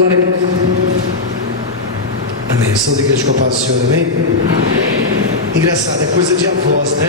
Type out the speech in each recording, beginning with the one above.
Glória a Deus. Amém. São da igreja com a paz do Senhor, amém? Engraçado, é coisa de avós, né?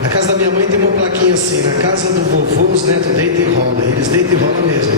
Na casa da minha mãe tem uma plaquinha assim: na casa do vovô os netos deitam e rolam. Eles deitam e rolam mesmo,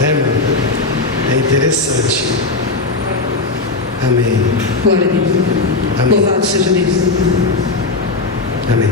né, irmão? É interessante. Amém. Glória a Deus. Amém. Louvado seja Deus. Amém.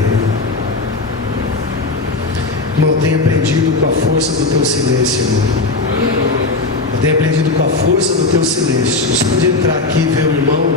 Irmão, eu tenho aprendido com a força do teu silêncio, irmão. Eu tenho aprendido com a força do teu silêncio. Você pode entrar aqui e ver o irmão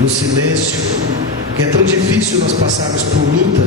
no silêncio, que é tão difícil nós passarmos por luta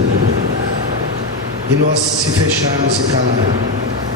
e nós se fecharmos e calar.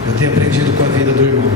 Eu tenho aprendido com a vida do irmão.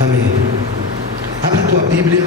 Amém. Abre a tua Bíblia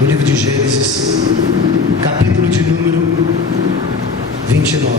no livro de Gênesis, capítulo de número 29.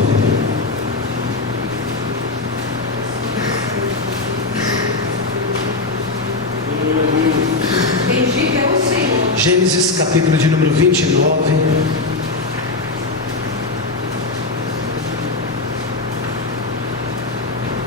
Bendito é o Senhor. Gênesis, capítulo de número 29.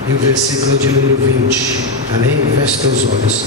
E o versículo de número 20. Amém? Feche teus olhos.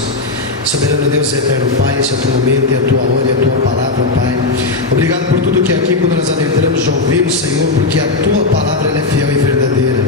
Soberano Deus, eterno Pai, esse é o teu momento, é a tua hora, é a tua palavra, Pai. Obrigado por tudo que aqui, quando nós adentramos, já ouvimos, Senhor, porque a tua palavra ela é fiel e verdadeira.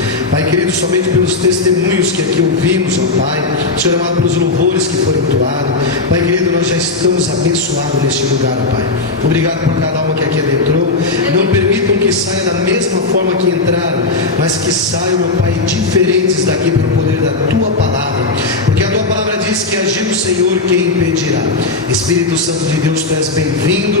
Pai querido, somente pelos testemunhos que aqui ouvimos, ó Pai, Senhor amado, pelos louvores que foram entoados, Pai querido, nós já estamos abençoados neste lugar, ó Pai. Obrigado por cada alma que aqui adentrou. Não permitam que saia da mesma forma que entraram, mas que saiam, ó Pai, diferentes daqui pelo poder da tua palavra, porque a tua palavra diz que agindo o Senhor, quem impedirá? Espírito Santo de Deus, tu és bem-vindo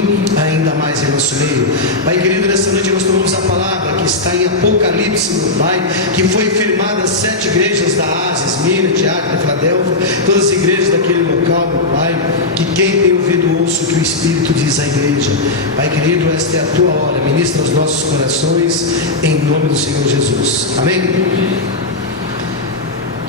ainda mais em nosso meio. Pai querido, nessa noite nós tomamos a palavra que está em Apocalipse, meu Pai, que foi firmada às 7 igrejas da Ásia, Esmirna, Tiatira, Filadélfia, todas as igrejas daquele local, meu Pai, que quem tem ouvido ouça o que o Espírito diz à igreja. Pai querido, esta é a tua hora, ministra os nossos corações, em nome do Senhor Jesus. Amém?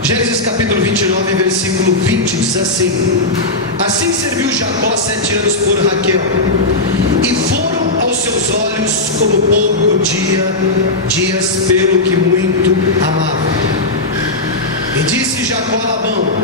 Gênesis capítulo 29, versículo 20 diz assim: assim serviu Jacó 7 anos por Raquel, e foram aos seus olhos como pouco dias pelo que muito amava. E disse Jacó a Labão: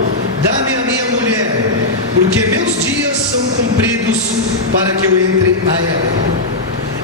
dá-me a minha mulher, porque meus dias são cumpridos para que eu entre a ela.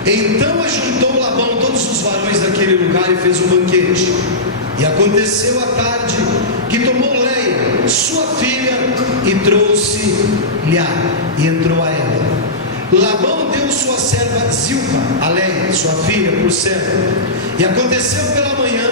Então ajuntou Labão todos os varões daquele lugar e fez um banquete. E aconteceu à tarde que tomou Leia, sua filha, e trouxe-lhe e entrou a ela. Labão deu sua serva Zilpa a Leia, sua filha, por serva. E aconteceu pela manhã,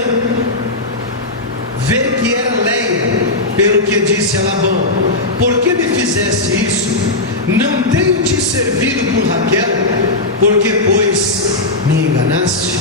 ver que era Leia, pelo que disse a Labão: por que me fizeste isso? Não tenho te servido por Raquel, porque pois me enganaste.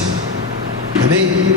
Amém?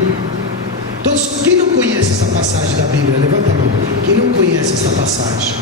Todos, quem não conhece essa passagem da Bíblia, levanta a mão. Quem não conhece essa passagem?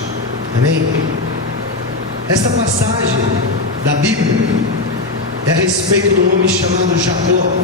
Amém? Esta passagem da Bíblia é a respeito de um homem chamado Jacó,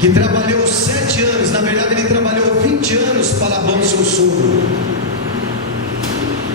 que trabalhou 7 anos, na verdade ele trabalhou 20 anos para Labão, seu sogro.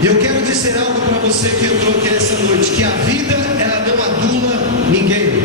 E eu quero dizer algo para você que entrou aqui essa noite, que a vida ela não adula ninguém.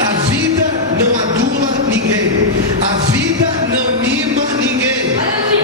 A vida não adula ninguém. A vida não mima ninguém.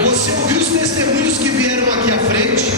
Você ouviu os testemunhos que vieram aqui à frente?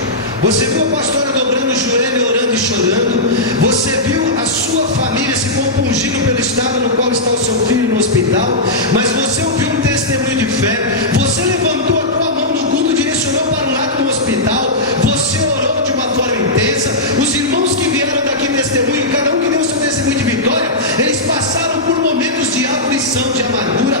Você viu a pastora dobrando o joelho, orando e chorando? Você viu a sua família se compungindo pelo estado no qual está o seu filho no hospital? Mas você ouviu um testemunho de fé? Você levantou a tua mão no culto, direcionou para um lado no hospital? Você orou de uma forma intensa? Os irmãos que vieram daqui testemunho, cada um que deu o seu testemunho de vitória, eles passaram por momentos de aflição, de amargura.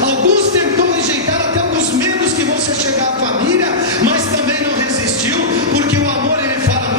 Alguns tentou rejeitar até alguns medos que vão se chegar à família, mas também não resistiu, porque o amor ele fala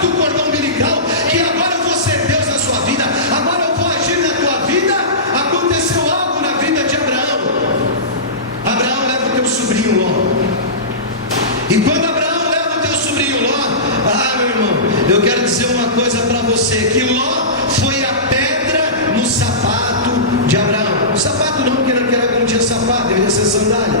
dizer uma coisa para você, que Ló foi a pedra no sapato de Abraão. O sapato não, porque naquela época não tinha sapato, deveria ser sandália.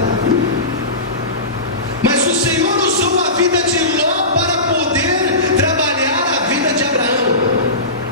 Mas o Senhor usou a vida de Ló para poder trabalhar a vida de Abraão.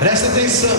Presta atenção.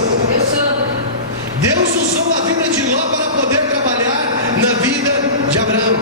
Deus usou a vida de Ló para poder trabalhar na vida de Abraão.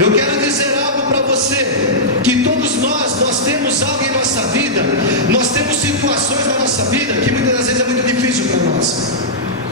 Eu quero dizer algo para você, que todos nós temos algo em nossa vida, nós temos situações na nossa vida que muitas das vezes é muito difícil para nós.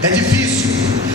É difícil,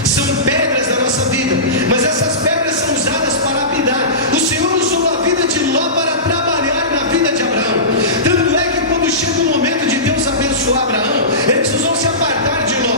são pedras da nossa vida, mas essas pedras são usadas para lapidar. O Senhor usou a vida de Ló para trabalhar na vida de Abraão. Tanto é que quando chega o momento de Deus abençoar Abraão, ele precisou se apartar de Ló.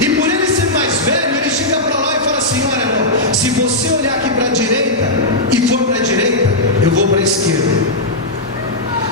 E por ele ser mais velho, ele chega para Ló e fala assim: olha Ló, se você olhar aqui para a direita e for para a direita, eu vou para a esquerda.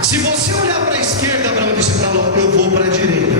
Se você olhar para a esquerda, Abraão disse para Ló, eu vou para a direita.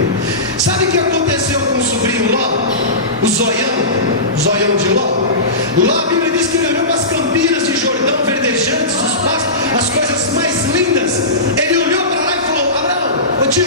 Sabe o que aconteceu com o sobrinho Ló? O zoião de Ló. Ló, a Bíblia diz que ele olhou para as campinas de Jordão verdejantes, os pastos, as coisas mais lindas. Ele olhou para lá e falou: Abraão, ô tio,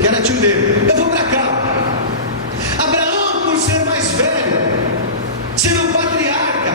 que era tio dele, eu vou para cá. Abraão, por ser mais velho, ser o patriarca,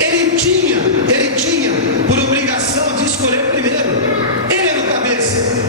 ele tinha por obrigação de escolher primeiro. Ele era o cabeça.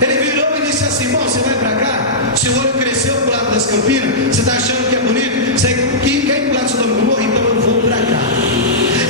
Ele virou e disse assim: bom, você vai para cá, o seu olho cresceu para o lado das campinas, você está achando que é bonito, você quer ir para o lado do Sodoma e Gomorra, então eu vou para cá.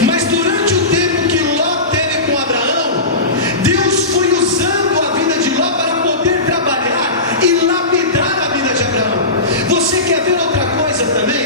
Mas durante o tempo que Ló teve com Abraão, Deus foi usando a vida de Ló para poder trabalhar e lapidar a vida de Abraão. Você quer ver outra coisa também?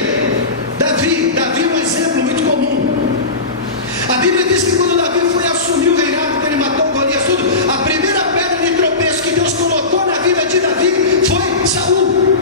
Davi é um exemplo muito comum. A Bíblia diz que quando Davi foi assumir o reinado, que ele matou Golias, tudo, a primeira pedra de tropeço que Deus colocou na vida de Davi foi Saul.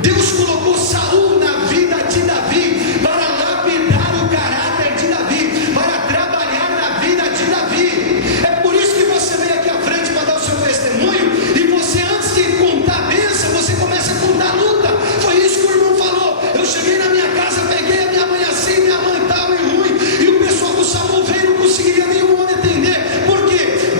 Deus colocou Saul na vida de Davi para lapidar o caráter de Davi, para trabalhar na vida de Davi. É por isso que você veio aqui à frente para dar o seu testemunho, e você, antes de contar a bênção, você começa a contar a luta. Foi isso que o irmão falou. Eu cheguei na minha casa, peguei a minha mãe assim, minha mãe tal e ruim, e o pessoal do Saul veio e não conseguiria nenhum homem entender. Por quê?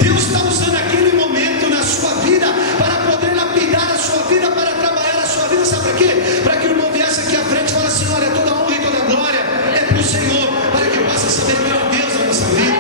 Deus está usando aquele momento na sua vida para poder lapidar a sua vida, para trabalhar a sua vida. Sabe para quê? Para que o irmão viesse aqui à frente e falasse assim: olha, toda honra e toda glória é para o Senhor, para que eu possa saber que é Deus na nossa vida.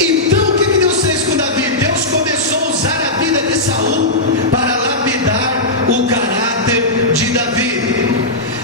Então o que Deus fez com Davi? Deus começou a usar a vida de Saul para lapidar o caráter de Davi.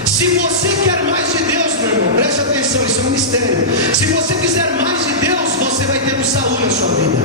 Se você quer mais de Deus, meu irmão, preste atenção, isso é um mistério. Se você quiser mais de Deus, você vai ter um Saul na sua vida,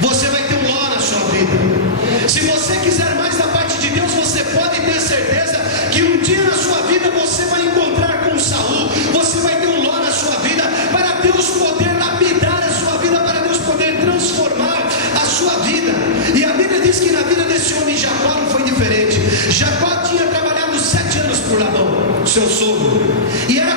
você vai ter um Ló na sua vida. Se você quiser mais da parte de Deus, você pode ter certeza que um dia na sua vida você vai encontrar com um Saul, você vai ter um Ló na sua vida, para Deus poder lapidar a sua vida, para Deus poder transformar a sua vida. E a Bíblia diz que na vida desse homem Jacó não foi diferente. Jacó tinha trabalhado 7 anos por Labão, seu sogro, e era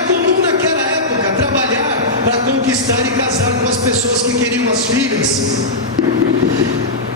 comum naquela época trabalhar para conquistar e casar com as pessoas que queriam as filhas.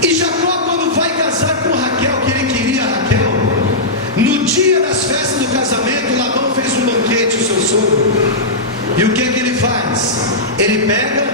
E Jacó, quando vai casar com Raquel, que ele queria Raquel, no dia das festas do casamento, Labão fez um banquete, o seu sogro. E o que é que ele faz? Ele pega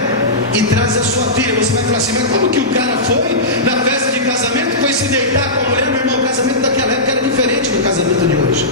e traz a sua filha. Você vai falar assim: mas como que o cara foi na festa de casamento, foi se deitar com a mulher? Meu irmão, o casamento daquela época era diferente do casamento de hoje.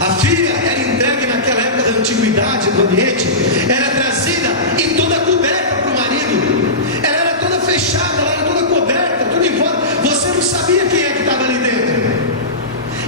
A filha era entregue naquela época da antiguidade, do ambiente, era trazida e toda coberta para o marido. Ela era toda fechada, ela era toda coberta, tudo em volta. Você não sabia quem é que estava ali dentro.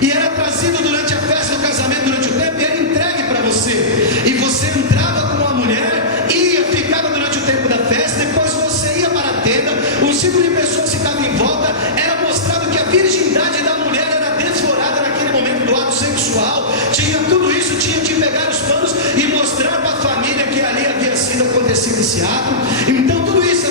E era trazido durante a festa do casamento, durante o tempo, e era entregue para você. E você entrava com a mulher, ia, ficava durante o tempo da festa, depois você ia para a tenda, um círculo de pessoas ficavam em volta, era mostrado que a virgindade da mulher era desflorada naquele momento do ato sexual. Tinha tudo isso, tinha de pegar os panos e mostrar para a família que ali havia sido acontecido esse ato. Então tudo isso, a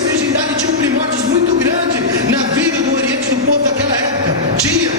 virgindade tinha um primórdios muito grande na vida do Oriente, do povo daquela época. Tinha.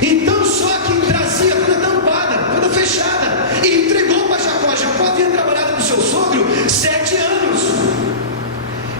Então só quem trazia toda tampada, toda fechada, e entregou para Jacó. Jacó havia trabalhado com seu sogro 7 anos.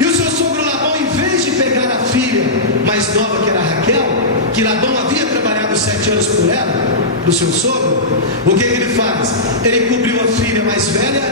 E o seu sogro Labão, em vez de pegar a filha mais nova, que era Raquel, que Labão havia trabalhado 7 anos por ela, do seu sogro, o que ele faz? Ele cobriu a filha mais velha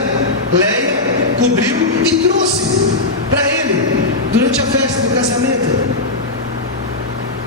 Léia cobriu e trouxe para ele durante a festa do casamento.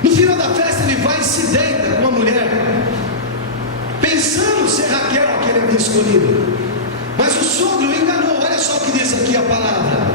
No final da festa ele vai e se deita com a mulher, pensando ser Raquel que ele havia escolhido, mas o sogro o enganou. Olha só o que diz aqui a palavra: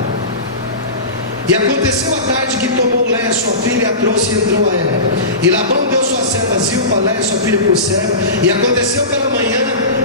e aconteceu à tarde que tomou Léia sua filha e a trouxe e entrou a ela. E Labão deu sua serva Zilpa, Léia sua filha por serva. E aconteceu pela manhã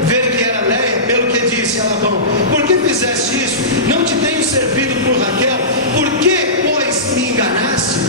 ver que era Léia, pelo que disse a Labão: por que fizeste isso? Não te tenho servido por Raquel? Por que, pois, me enganaste?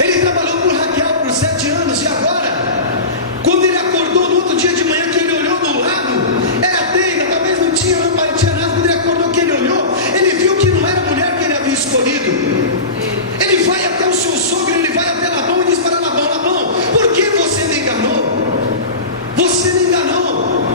Ele trabalhou por Raquel por 7 anos, e agora, quando ele acordou no outro dia de manhã, que ele olhou do lado, era tenda, talvez não tinha nada. Quando ele acordou, que ele olhou, ele viu que não era a mulher que ele havia escolhido. Ele vai até o seu sogro, ele vai até Labão e diz para Labão: Labão, por que você me enganou? Você me enganou.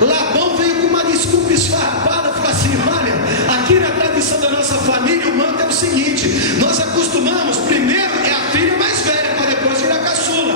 Labão veio com uma desculpa esfarrapada, falou assim: olha, aqui na tradição da nossa família, o manto é o seguinte: nós acostumamos, primeiro é a filha mais velha, para depois vir a caçula.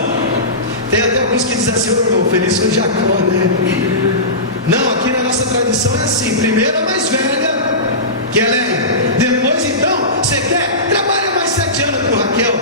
Tem até alguns que dizem assim: ô irmão, feliz com Jacó, né? Não, aqui na nossa tradição é assim: primeiro a mais velha, que é Léia, depois então, você quer? Trabalha mais 7 anos com Raquel.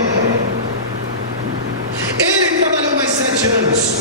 Ele trabalhou mais 7 anos.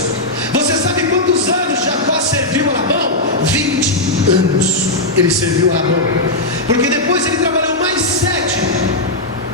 Você sabe quantos anos Jacó serviu a Labão? 20 anos ele serviu a Labão, porque depois ele trabalhou mais 7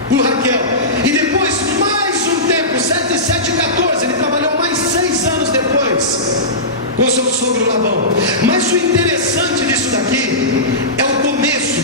por Raquel, e depois mais um tempo, 7 e 7, 14, ele trabalhou mais 6 anos depois com seu sogro Labão. Mas o interessante disso daqui é o começo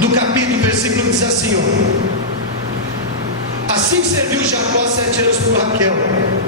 do capítulo, versículo diz assim, ó: assim serviu Jacó 7 anos por Raquel,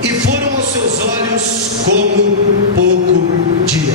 e foram aos seus olhos como pouco dia.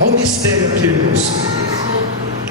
Olha o mistério aqui, irmãos.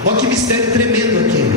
Olha que mistério tremendo aqui.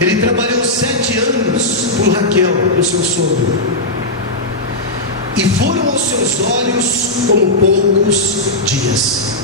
Ele trabalhou 7 anos por Raquel, o seu sogro, e foram aos seus olhos como poucos dias.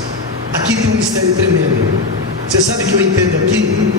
Aqui tem um mistério tremendo. Você sabe que eu entendo aqui?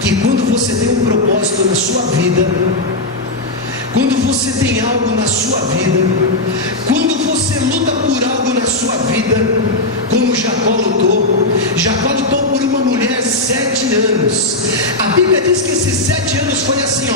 Que quando você tem um propósito na sua vida, quando você tem algo na sua vida, quando você luta por algo na sua vida, como Jacó lutou por uma mulher 7 anos. A Bíblia diz que esses 7 anos foi assim, ó,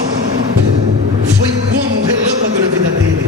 foi como um relâmpago na vida dele.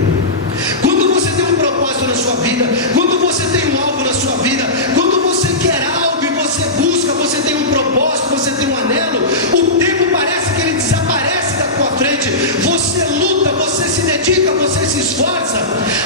Quando você tem um propósito na sua vida, quando você tem um alvo na sua vida, quando você quer algo e você busca, você tem um propósito, você tem um anelo, o tempo parece que ele desaparece da tua frente. Você luta, você se dedica, você se esforça.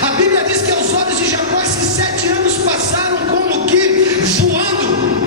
A Bíblia diz que aos olhos de Jacó esses 7 anos passaram como que voando.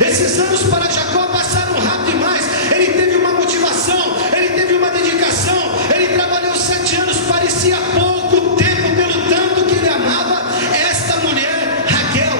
Esses anos para Jacó passaram rápido demais. Ele teve uma motivação, ele teve uma dedicação, ele trabalhou 7 anos, parecia pouco tempo pelo tanto que ele amava esta mulher, Raquel.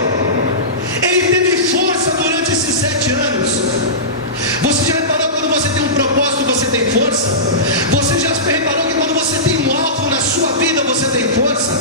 Ele teve força durante esses 7 anos. Você já reparou quando você tem um propósito, você tem força? Você já reparou que quando você tem um alvo na sua vida, você tem força?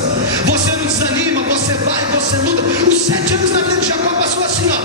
Você não desanima, você vai, você luta. Os 7 anos na vida de Jacó passou assim, ó.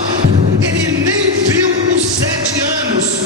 Ele nem viu os 7 anos.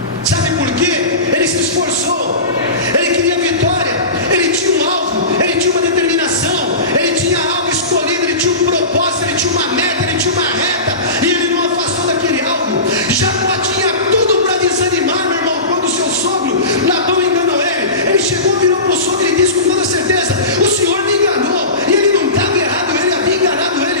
Sabe por quê? Ele se esforçou. Ele queria vitória. Ele tinha um alvo. Ele tinha uma determinação. Ele tinha algo escolhido. Ele tinha um propósito. Ele tinha uma meta. Ele tinha uma reta. E ele não afastou daquele alvo. Jacó tinha tudo para desanimar, meu irmão, quando o seu sogro Labão enganou ele. Ele chegou, virou para o sogro e disse com toda certeza: o senhor me enganou. E ele não estava errado, ele havia enganado ele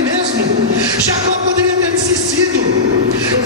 mesmo. Jacó poderia ter desistido.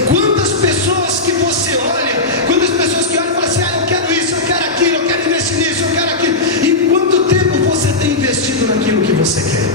Quantas pessoas que você olha, quantas pessoas que olham e falam assim: eu quero isso, eu quero aquilo, eu quero investir nisso, eu quero aquilo. E quanto tempo você tem investido naquilo que você quer?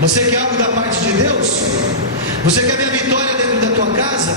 Você quer algo da parte de Deus? Você quer ver a vitória dentro da tua casa?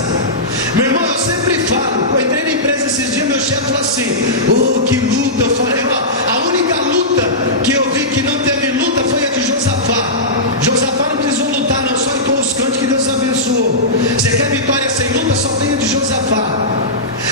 Meu irmão, eu sempre falo, eu entrei na empresa esses dias, meu chefe falou assim: oh, que luta. Eu falei, ó, a única luta que eu vi que não teve luta foi a de Josafá. Josafá não precisou lutar, não, só entrou os cantos que Deus abençoou. Você quer vitória sem luta? Só tem a de Josafá.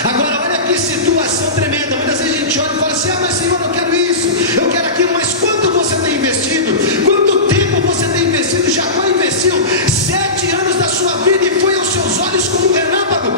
Agora, olha que situação tremenda. Muitas vezes a gente olha e fala assim: mas Senhor, eu quero isso, eu quero aquilo. Mas quanto você tem investido? Quanto tempo você tem investido? Jacó investiu 7 anos da sua vida e foi aos seus olhos como um relâmpago.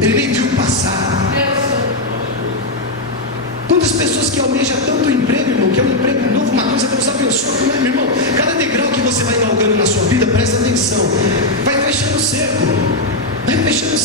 Ele nem viu passar.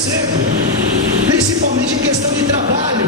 sossego, principalmente em questão de trabalho.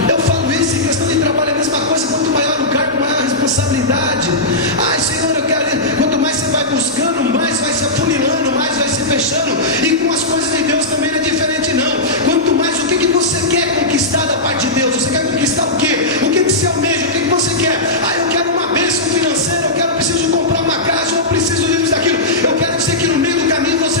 Eu falo isso, em questão de trabalho é a mesma coisa. Quanto maior o cargo, maior a responsabilidade. Ai, Senhor, eu quero. Quanto mais você vai buscando, mais vai se afunilando, mais vai se fechando. E com as coisas de Deus também não é diferente, não. Quanto mais, o que você quer conquistar da parte de Deus? Você quer conquistar o quê? O que você almeja? O que você quer? Ah, eu quero uma bênção financeira, preciso comprar uma casa, eu preciso disso, daquilo. Eu quero dizer que no meio do caminho você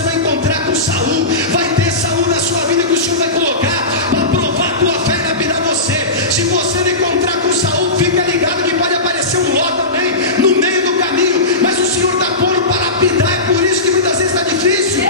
vai encontrar com Saul. Vai ter Saul na sua vida que o Senhor vai colocar para provar a tua fé e lapidar você. Se você não encontrar com Saul, fica ligado que pode aparecer um Ló também no meio do caminho. Mas o Senhor está pondo para lapidar. É por isso que muitas vezes está difícil.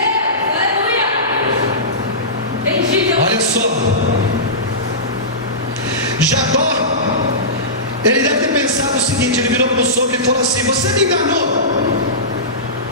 Olha só, Jacó, ele deve ter pensado o seguinte. Ele virou para o sogro e falou assim: você me enganou.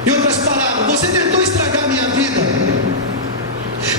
Em outras palavras, você tentou estragar a minha vida.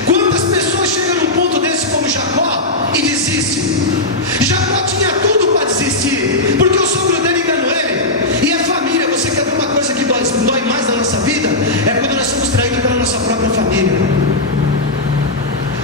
Quantas pessoas chegam num ponto desse como Jacó e desistem? Jacó tinha tudo para desistir, porque o sogro dele enganou ele. E a família, você quer ver uma coisa que dói mais na nossa vida? É quando nós somos traídos pela nossa própria família.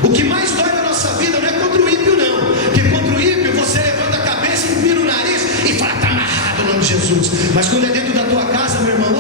O que mais dói na nossa vida não é contra o ímpio, não. Porque contra o ímpio você levanta a cabeça, empina o nariz e fala: está amarrado em nome de Jesus. Mas quando é dentro da tua casa, meu irmão,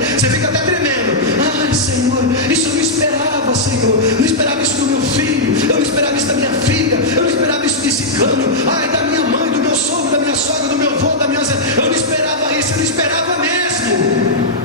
você fica até tremendo. Ai, Senhor, isso eu não esperava, Senhor. Não esperava isso do meu filho. Eu não esperava isso da minha filha. Eu não esperava isso de ciclano. Ai, da minha mãe, do meu sogro, da minha sogra, do meu avô, da minha... Eu não esperava isso, eu não esperava mesmo.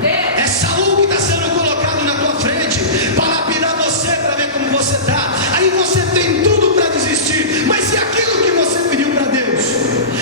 É Saul que está sendo colocado na tua frente para lapidar você, para ver como você está. Aí você tem tudo para desistir. Mas e aquilo que você pediu para Deus?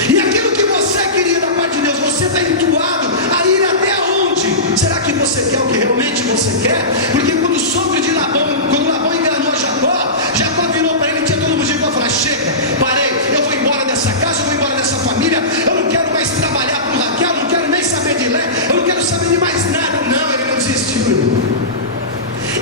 E aquilo que você queria da parte de Deus? Você está entuado a ir até onde? Será que você quer o que realmente você quer? Porque quando o sogro de Labão, quando Labão enganou Jacó, Jacó virou para ele e tinha todo mundo de boa, falar: chega, parei, eu vou embora dessa casa, eu vou embora dessa família, eu não quero mais trabalhar com Raquel, eu não quero nem saber de Lé, eu não quero saber de mais nada. Não, ele não desistiu, irmão.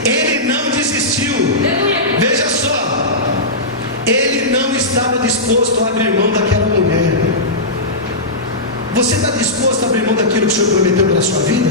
Ele não desistiu. Veja só, ele não estava disposto a abrir mão daquela mulher. Você está disposto a abrir mão daquilo que o Senhor prometeu para a sua vida?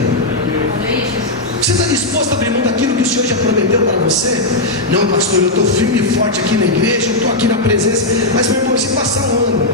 Você está disposto a abrir mão daquilo que o Senhor já prometeu para você? Não, pastor, eu estou firme e forte aqui na igreja, eu estou aqui na presença. Mas, meu irmão, e se passar um ano?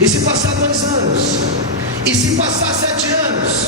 E se passar 2 anos? E se passar 7 anos?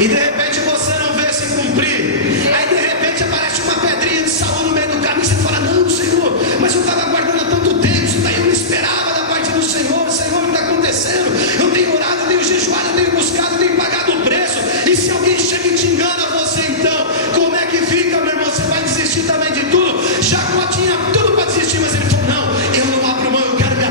E de repente você não vê se cumprir? Aí de repente aparece uma pedrinha de Saul no meio do caminho. Você fala: não, Senhor, mas eu estava aguardando há tanto tempo, isso daí eu não esperava da parte do Senhor. Senhor, o que está acontecendo? Eu tenho orado, eu tenho jejuado, eu tenho buscado, eu tenho pagado o preço. E se alguém chega e te engana, você então, como é que fica, meu irmão? Você vai desistir também de tudo? Jacó tinha tudo para desistir, mas ele falou: não, eu não abro mão, eu quero minha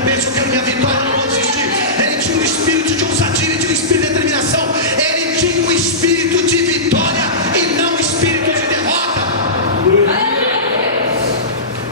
bênção, eu quero minha vitória, eu não vou desistir. Ele tinha um espírito de ousadia, ele tinha um espírito de determinação, ele tinha um espírito de vitória e não um espírito de derrota.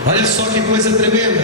Olha só que coisa tremenda.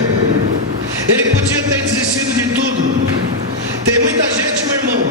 Ele podia ter desistido de tudo. Tem muita gente, meu irmão,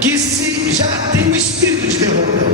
que se já tem um espírito de derrota.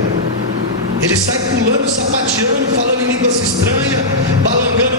Ele sai pulando, sapateando, falando em línguas estranhas, balangando,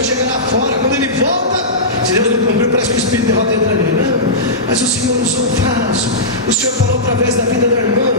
e chega lá fora. Quando ele volta, se Deus não cumpriu, parece que o espírito de derrota entra nele. Não, mas o Senhor usou um vaso. O Senhor falou através da vida da irmã.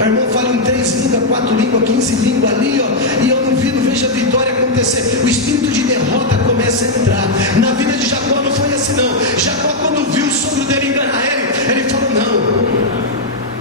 A irmã fala em 3 línguas, 4 línguas, 15 línguas ali, ó. E eu não vi, não vejo a vitória acontecer. O espírito de derrota começa a entrar. Na vida de Jacó não foi assim, não. Jacó, quando viu o sogro dele enganar ele falou: não.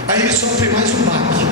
Aí ele sofre mais um baque.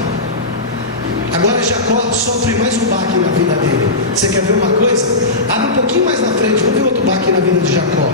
Agora Jacó sofre mais um baque na vida dele. Você quer ver uma coisa? Abre um pouquinho mais na frente, vamos ver outro baque na vida de Jacó.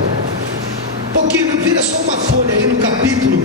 Um pouquinho, vira só uma folha aí no capítulo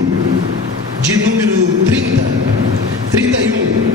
de número 30, 31.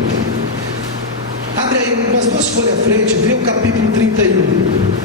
Abre aí umas 2 folhas à frente, vê o capítulo 31.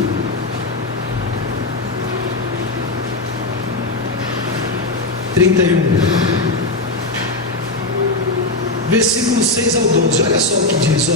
Versículo 6 ao 12, olha só o que diz, ó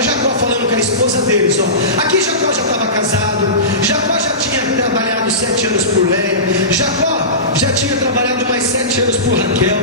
Jacó falando com a esposa deles, ó. Aqui Jacó já estava casado, Jacó já tinha trabalhado 7 anos por Léia, Jacó já tinha trabalhado mais 7 anos por Raquel,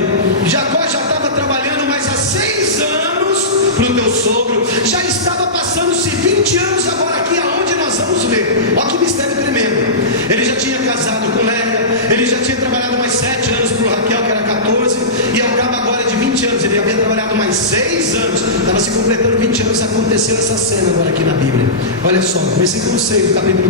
Jacó já estava trabalhando mais há 6 anos para o teu sogro, já estava passando-se 20 anos agora aqui aonde nós vamos ver. Olha que mistério tremendo. Ele já tinha casado com Léia, ele já tinha trabalhado mais 7 anos por Raquel, que era 14, e ao cabo agora de 20 anos, ele havia trabalhado mais 6 anos, estava se completando 20 anos acontecendo. aconteceu essa cena agora aqui na Bíblia. Olha só, versículo 6 do capítulo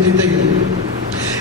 31.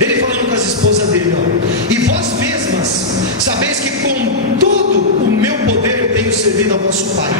Ele falando com as esposas dele, ó: e vós mesmas sabeis que com todo o meu poder tenho servido ao vosso pai,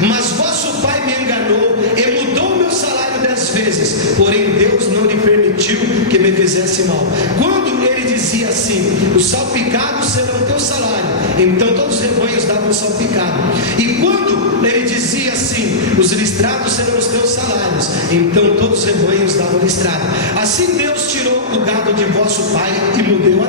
mas vosso pai me enganou e mudou o meu salário 10 vezes, porém Deus não lhe permitiu que me fizesse mal. Quando ele dizia assim: os salpicados serão teu salário, então todos os rebanhos davam salpicado. E quando ele dizia assim: os listrados serão os teus salários, então todos os rebanhos davam listrado. Assim Deus tirou o gado de vosso pai e me deu a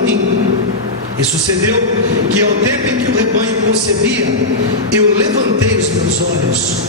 mim. E sucedeu que ao tempo em que o rebanho concebia, eu levantei os meus olhos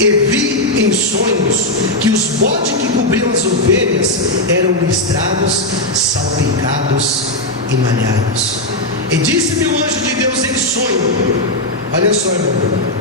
e vi em sonhos que os bodes que cobriam as ovelhas eram listrados, salpicados e malhados. E disse-me o anjo de Deus em sonho: olha só, irmão,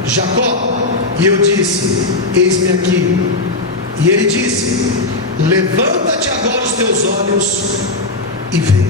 Jacó. E eu disse: eis-me aqui. E ele disse: levanta-te agora os teus olhos e vê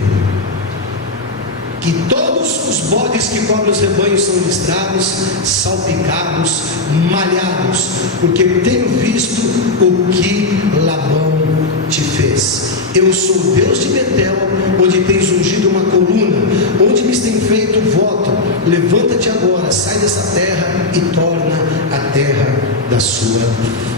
que todos os bodes que cobrem os rebanhos são listrados, salpicados, malhados, porque tenho visto o que Labão te fez. Eu sou Deus de Betel, onde tens ungido uma coluna, onde me tem feito voto. Levanta-te agora, sai dessa terra e torna a terra da sua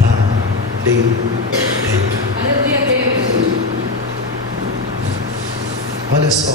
parentela. Olha só,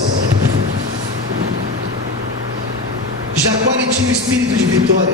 Jacó tinha o espírito de vitória.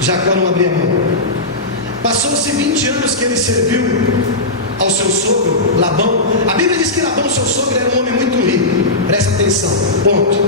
Jacó não abria mão. Passou-se 20 anos que ele serviu ao seu sogro Labão. A Bíblia diz que Labão, seu sogro, era um homem muito rico. Presta atenção, ponto.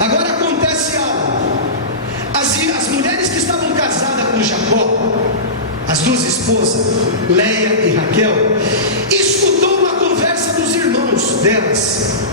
Agora acontece algo. As mulheres que estavam casadas com Jacó, as duas esposas, Leia e Raquel, escutou uma conversa dos irmãos delas.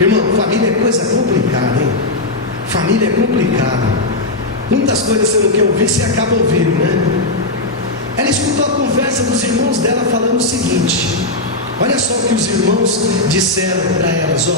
Irmão, família é coisa complicada, hein? Família é complicada. Muitas coisas você não quer ouvir, você acaba ouvindo, né? Ela escutou a conversa dos irmãos dela falando o seguinte: olha só o que os irmãos disseram para elas, ó.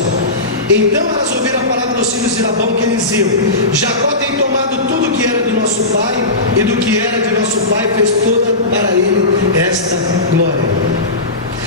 Então elas ouviram a palavra dos filhos de Labão, que eles diziam: Jacó tem tomado tudo que era do nosso pai, e do que era de nosso pai fez toda para ele esta glória.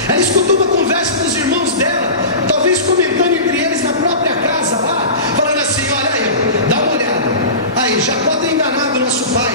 Ela escutou uma conversa dos irmãos dela, talvez comentando entre eles na própria casa lá, falando assim: olha aí, dá uma olhada, aí Jacó tem enganado nosso pai,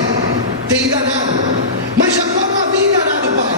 tem enganado. Mas Jacó não havia enganado o pai,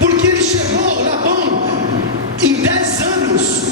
porque ele chegou, Labão, em 10 anos,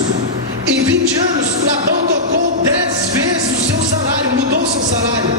em 20 anos, Labão tocou 10 vezes o seu salário, mudou o seu salário.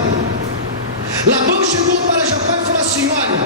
Labão chegou para Jacó e falou assim: olha,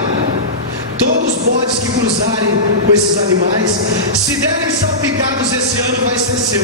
todos os bodes que cruzarem com esses animais, se derem salpicados esse ano, vai ser seu.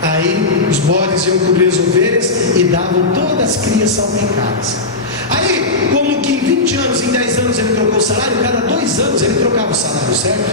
Aí os bodes iam cobrir as ovelhas e davam todas as crias salpicadas. Aí, como que em 20 anos, em 10 anos ele trocou o salário, cada 2 anos ele trocava o salário, certo?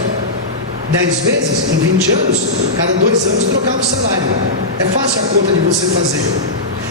10 vezes, em 20 anos, cada 2 anos trocava o salário. É fácil a conta de você fazer.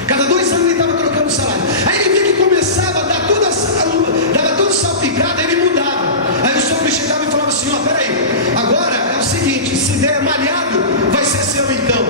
Cada 2 anos ele estava trocando o salário. Aí ele via que começava a dar dava tudo salpicado, aí ele mudava. Aí o sogro chegava e falava assim: ó, peraí, agora é o seguinte, se der malhado, vai ser seu então.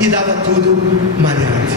E dava tudo malhado.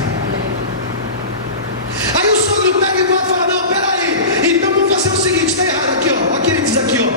Aí o sogro pega e volta e fala: não, peraí, então vamos fazer o seguinte, está errado aqui, ó. Olha o que ele diz aqui, ó.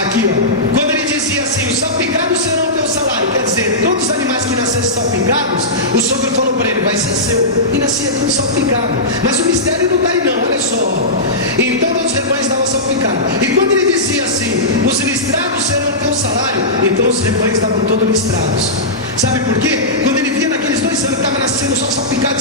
Aqui, ó. Quando ele dizia assim: os salpicados serão o teu salário, quer dizer, todos os animais que nascessem salpicados, o sogro falou para ele: vai ser seu. E nascia tudo salpicado. Mas o mistério não está aí não, olha só. Então todos os rebanhos davam salpicado. E quando ele dizia assim: os listrados serão o teu salário, então os rebanhos davam todos listrados. Sabe por quê? Quando ele via naqueles 2 anos que estava nascendo só salpicado,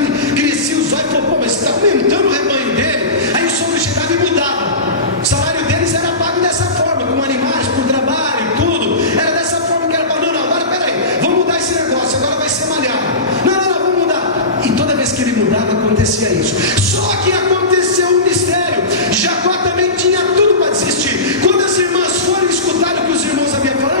ele crescia os olhos e falou: pô, mas está aumentando o rebanho dele. Aí o sogro chegava e mudava. O salário deles era pago dessa forma, com animais, por trabalho e tudo. Era dessa forma que era pago. Não, agora peraí, vamos mudar esse negócio, agora vai ser malhado. Não, vamos mudar. E toda vez que ele mudava, acontecia isso. Só que aconteceu um mistério. Jacó também tinha tudo para desistir. Quando as irmãs foram escutar o que os irmãos haviam falado,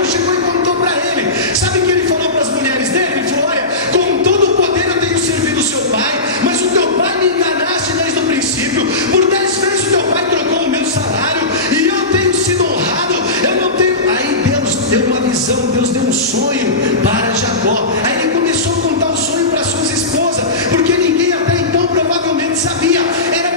ele chegou e contou para ele. Sabe o que ele falou para as mulheres dele? Ele falou: olha, com todo o poder eu tenho servido o seu pai, mas o teu pai me enganaste desde o princípio. Por 10 vezes o teu pai trocou o meu salário e eu tenho sido honrado. Eu não tenho. Aí Deus deu uma visão, Deus deu um sonho para Jacó. Aí ele começou a contar o sonho para suas esposas, porque ninguém até então provavelmente sabia. Era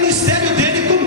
mistério dele, como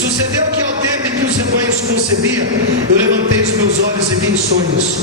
sucedeu que ao tempo em que os rebanhos concebia, eu levantei os meus olhos e vi em sonhos.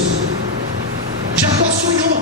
Jacó sonhou.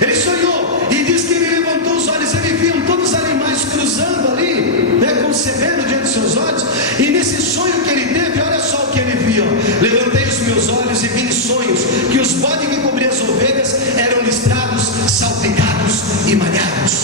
Ele sonhou e diz que ele levantou os olhos, ele viam todos os animais cruzando ali, concebendo diante dos seus olhos. E nesse sonho que ele teve, olha só o que ele viu. Levantei os meus olhos e vi em sonhos que os bodes que cobriam as ovelhas eram listrados, salpicados e malhados.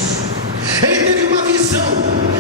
Ele teve uma visão.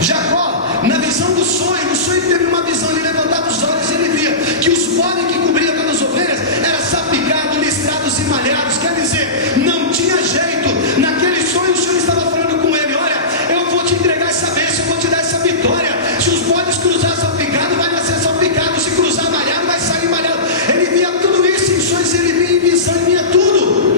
Jacó, na visão do sonho, no sonho teve uma visão. Ele levantava os olhos e ele via que os bodes que cobriam todas as ovelhas eram salpicados, listrados e malhados. Quer dizer, não tinha jeito. Naquele sonho o Senhor estava falando com ele: olha, eu vou te entregar essa bênção, eu vou te dar essa vitória. Se os bodes cruzar salpicado, vai nascer salpicado. Se cruzar malhado, vai sair malhado. Ele via tudo isso em sonhos, ele via em visão, ele via tudo.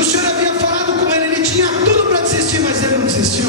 O Senhor havia falado com ele, ele tinha tudo para desistir, mas ele não desistiu.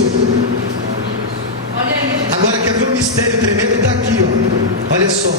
Agora quer ver um mistério tremendo? Está aqui, ó. Olha só.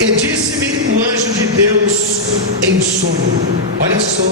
E disse-me o anjo de Deus em sonho. Olha só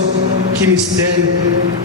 que mistério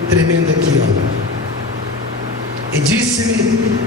tremendo aqui, ó. E disse-me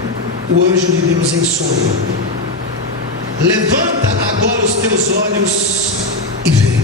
o anjo de Deus em sonho: levanta agora os teus olhos e vê.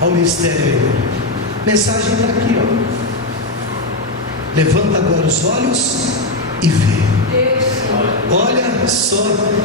Olha o mistério aí. A mensagem está aqui, ó. Levanta agora os olhos e vê. Olha só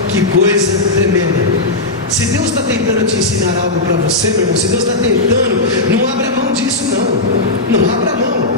que coisa tremenda. Se Deus está tentando te ensinar algo para você, meu irmão, se Deus está tentando, não abra mão disso, não. Não abra mão.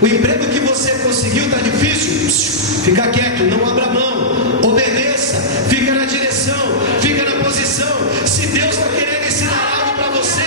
O emprego que você conseguiu está difícil? Fica quieto, não abra mão. Obedeça, fica na direção, fica na posição. Se Deus está querendo ensinar algo para você,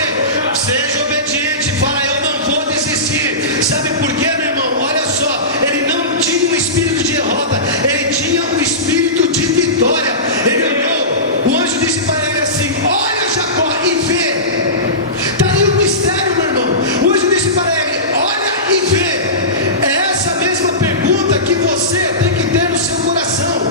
seja obediente. Fala: eu não vou desistir. Sabe por quê, meu irmão? Olha só, ele não tinha um espírito de derrota, ele tinha um espírito de vitória. Ele olhou, o anjo disse para ele assim: olha, Jacó, e vê. Está aí o mistério, meu irmão. O anjo disse para ele: olha e vê. É essa mesma pergunta que você tem que ter no seu coração.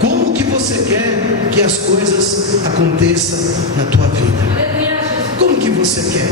Como que você quer que as coisas aconteçam na tua vida? Como que você quer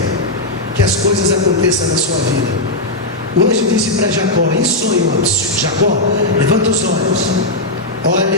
que as coisas aconteçam na sua vida? O anjo disse para Jacó em sonho: Jacó, levanta os olhos, olha